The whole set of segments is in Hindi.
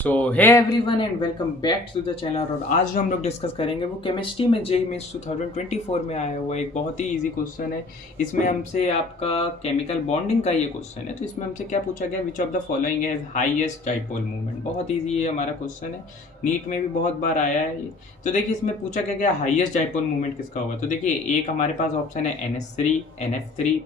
So hey everyone and welcome back to the channel. और आज जो हम लोग डिस्कस करेंगे वो केमिस्ट्री में जेईई मेंस 2024 में आया हुआ एक बहुत ही इजी क्वेश्चन है। इसमें हमसे आपका केमिकल बॉन्डिंग का ये क्वेश्चन है। तो इसमें हमसे क्या पूछा गया, which of the following has highest dipole movement. बहुत ईजी ये हमारा क्वेश्चन है, नीट में भी बहुत बार आया है ये। तो देखिए इसमें पूछा गया हाईएस्ट डाइपोल मूवमेंट किसका होगा। तो देखिए एक हमारे पास ऑप्शन है NH3, NF3,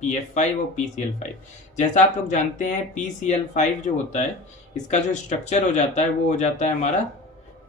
PF5 और PCl5। जैसा आप लोग जानते हैं PCl5 जो होता है इसका जो स्ट्रक्चर हो जाता है वो हो जाता है हमारा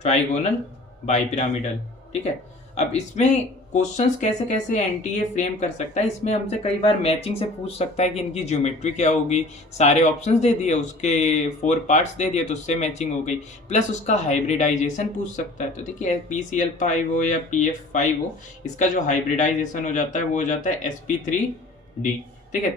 ट्राइगोनल बाइपिरामिडल। ठीक है, अब इसमें क्वेश्चंस कैसे कैसे एनटीए फ्रेम कर सकता है, इसमें हमसे कई बार मैचिंग से पूछ सकता है कि इनकी ज्योमेट्री क्या होगी। सारे ऑप्शंस दे दिए, उसके 4 पार्ट्स दे दिए तो उससे मैचिंग हो गई, प्लस उसका हाइब्रिडाइजेशन पूछ सकता है। तो देखिए PCl5 हो या PF5 हो, इसका जो हाइब्रिडाइजेशन हो जाता है वो हो जाता है sp3d। ठीक है,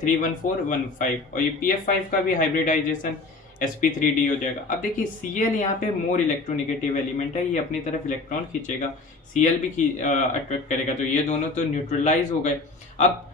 31415। और ये PF5 का भी हाइब्रिडाइजेशन sp3d हो जाएगा। अब देखिए Cl यहाँ पे मोर इलेक्ट्रोनेगेटिव एलिमेंट है, ये अपनी तरफ इलेक्ट्रॉन खींचेगा, Cl भी अट्रैक्ट करेगा, तो ये दोनों तो न्यूट्रलाइज हो गए। अब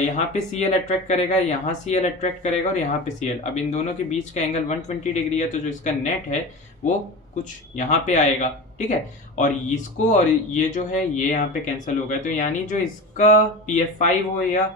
यहाँ पे Cl अट्रैक्ट करेगा, यहाँ Cl अट्रैक्ट करेगा और यहाँ पे Cl। अब इन दोनों के बीच का एंगल 120 डिग्री है, तो जो इसका नेट है वो कुछ यहाँ पे आएगा। ठीक है, और इसको और ये जो है ये यहाँ पे कैंसिल हो गया। तो यानी जो इसका PF5 हो या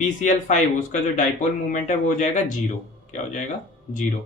PCl5 हो, उसका जो डाइपोल मूवमेंट है वो हो जाएगा 0। क्या हो जाएगा? 0।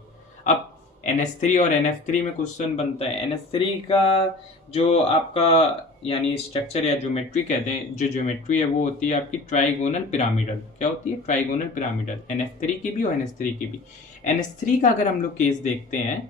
अब NH3 और NF3 में क्वेश्चन बनता है। NH3 का जो आपका यानी स्ट्रक्चर या ज्योमेट्री कहते हैं, जो ज्योमेट्री है वो होती है आपकी ट्राइगोनल पिरामिडल। क्या होती है? Trigonal pyramidal. NF3 की भी और NH3 की भी। NH3 का अगर हम लोग केस देखते हैं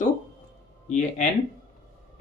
तो ये N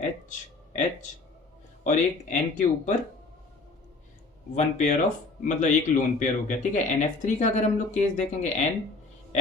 H H और एक N के ऊपर वन पेयर ऑफ, मतलब एक लोन पेयर हो गया। ठीक है, NF3 का अगर हम लोग केस देखेंगे N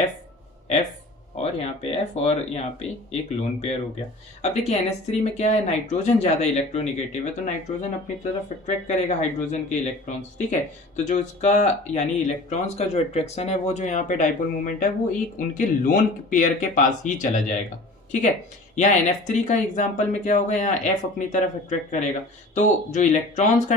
F F और यहाँ पे F और यहाँ पे एक लोन पेयर हो गया। अब देखिए NH3 में क्या है, नाइट्रोजन ज्यादा इलेक्ट्रोनेगेटिव है, तो नाइट्रोजन अपनी तरफ अट्रैक्ट करेगा हाइड्रोजन के इलेक्ट्रॉन्स। ठीक है, तो जो इसका यानी इलेक्ट्रॉन्स का जो अट्रैक्शन है वो जो यहाँ पे डाइपोल मूवमेंट है वो एक उनके लोन पेयर के पास ही चला जाएगा। ठीक है, यहाँ NF3 का एग्जाम्पल में क्या होगा, यहाँ F अपनी तरफ अट्रैक्ट करेगा, तो जो इलेक्ट्रॉन्स का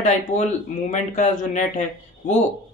डाइपोल मूवमेंट का जो नेट है वो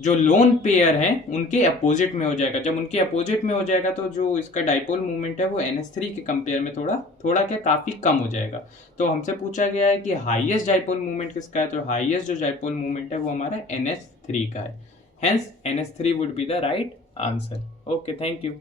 जो लोन पेयर है उनके अपोजिट में हो जाएगा। जब उनके अपोजिट में हो जाएगा तो जो इसका डाइपोल मूवमेंट है वो NH3 के कंपेयर में थोड़ा थोड़ा क्या काफी कम हो जाएगा। तो हमसे पूछा गया है कि हाईएस्ट डाइपोल मूवमेंट किसका है, तो हाईएस्ट जो डाइपोल मूवमेंट है वो हमारा NH3 का है। Hence NH3 would be the right answer. Okay, thank you.